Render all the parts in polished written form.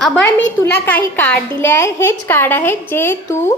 अभय, मी तुला काही कार्ड दिले आहे. हेच कार्ड आहेत जे तू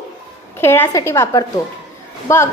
खेळासाठी वापरतो. बघ,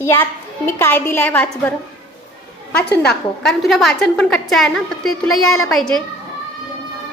यात मी काय दिलं आहे वाच बरं. वाचून दाखव, कारण तुझं वाचन पण कच्चं आहे ना, तर ते तुला यायला पाहिजे.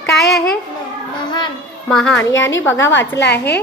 काय आहे? महान. महान. याने बघा वाचलं आहे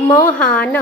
महान.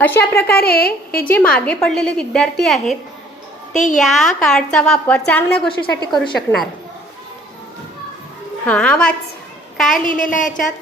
अशा प्रकारे हे जे मागे पडलेले विद्यार्थी आहेत ते या कार्डचा वापर चांगल्या गोष्टीसाठी करू शकणार. हां, हा वाच. काय लिहिलेलं आहे याच्यात?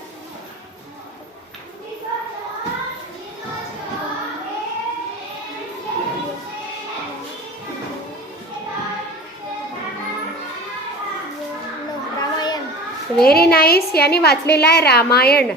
रामायण. Very nice. याने वाचलेलं आहे रामायण.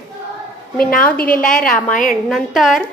मी नाव दिलेलं आहे रामायण. नंतर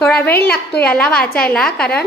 थोडा वेळ लागतो याला वाचायला, कारण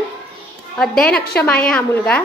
अध्ययनक्षम आहे हा मुलगा.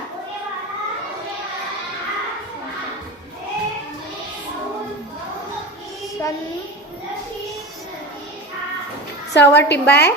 सवर टिंबा आहे.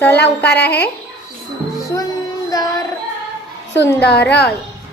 सला उकार आहे. सुंदर. सुंदर.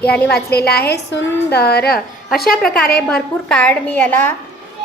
याने वाचलेलं आहे सुंदर. अशा प्रकारे भरपूर कार्ड मी याला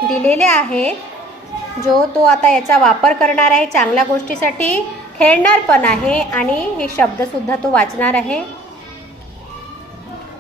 दिलेले आहे, जो तो आता याचा वापर करणार आहे चांगल्या गोष्टीसाठी, खेळणार पण आहे आणि हे शब्दसुद्धा तो वाचणार आहे.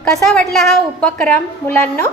कसा वाटला हा उपक्रम मुलांनो?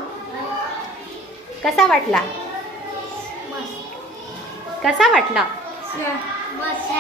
कसा वाटला? कसा वाटला? मस्त.